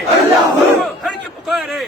پکارے ہر یہ پکارے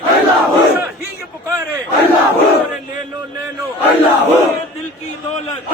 ہی یہ پکارے ارے لے لو یہ دل کی دولت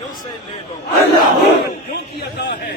یوں سے لے لو یوں کی عطا ہے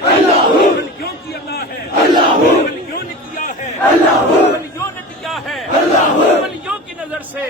یوں کی عطا ہے یوں نے کیا ہے یوں نے دیا ہے یوں کی نظر سے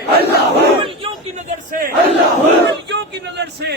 یوں کی نظر سے یوں کی نظر سے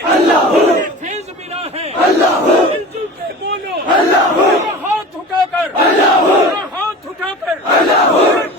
فیض ملا ہے مل جل کے بولو ہاتھ اٹھا کر ہاتھ اٹھا کر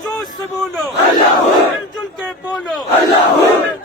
جوش سے بولو مل جل کے بولو مل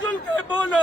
جل کے بولو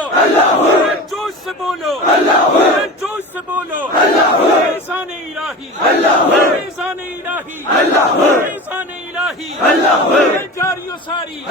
جوش سے بولو جوش سے بولو احسان الہی احسان الہی احسان الہی جاری و ساری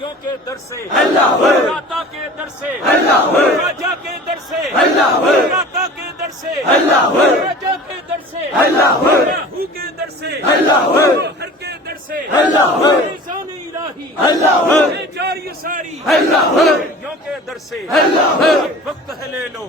یوں کے در سے داتا کے در سے راجا کے در سے داتا کے در سے راجا کے در سے راہو کے در سے ہر کے در سے احسان الہی جاری و ساری یوں کے در سے وقت ہے لے لو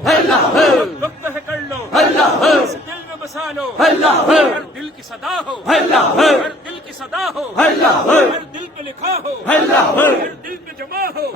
وقت ہے کر لو اس دل میں بسا لو ہر دل کی صدا ہو ہر دل کی صدا ہو ہر دل پہ لکھا ہو ہر دل پہ جمع ہو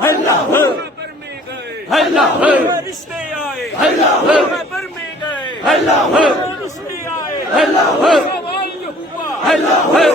پر میں گئے رشتے آئے پر میں گئے رشتے آئے سوال جو ہوا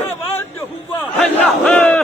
سوال جو ہوا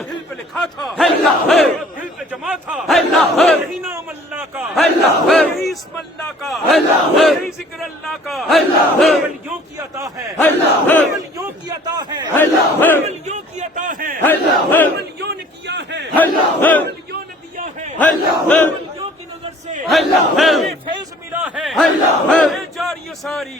دل پہ لکھا تھا دل پہ جمع تھا یہی نام اللہ کا یہی اسم اللہ کا یہی ذکر اللہ کا ولیوں کی عطا ہے ولیوں کی عطا ہے ولیوں کی عطا ہے ولیوں نے کیا ہے ولیوں نے دیا ہے ولیوں کی نظر سے فیض ملا ہے جاری و ساری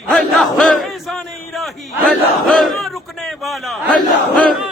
احسان الہی نہ رکنے والا نہ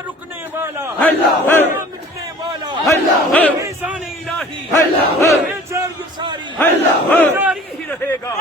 رکنے والا نہ مٹنے والا احسان الہی جاری و ساری جاری ہی رہے گا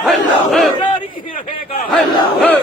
جاری ہی رہے گا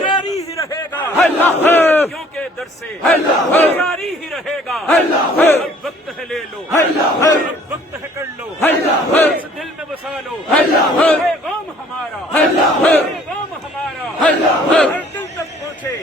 جاری ہی رہے گا یوں کے در سے جاری ہی رہے گا اب وقت ہے لے لو اب وقت ہے کر لو اس دل میں بسا لو پیغام ہمارا پیغام ہمارا ہر دل تک پہنچے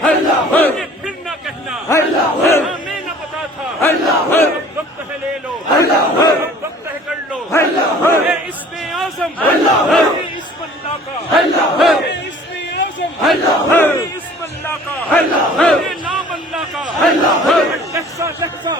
مجھے پھر نہ کہنا ہمیں نہ پتا تھا اب وقت ہے لے لو اب وقت ہے کر لو اے اسم اعظم اے اسم اللہ کا اے اسم اعظم اے اسم اللہ کا اے نام اللہ کا لحظہ لحظہ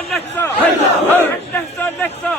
لحظہ لحظہ لحظہ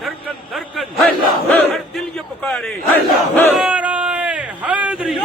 دھڑکن دھڑکن ہر دل یہ پکارے نعرہ حیدری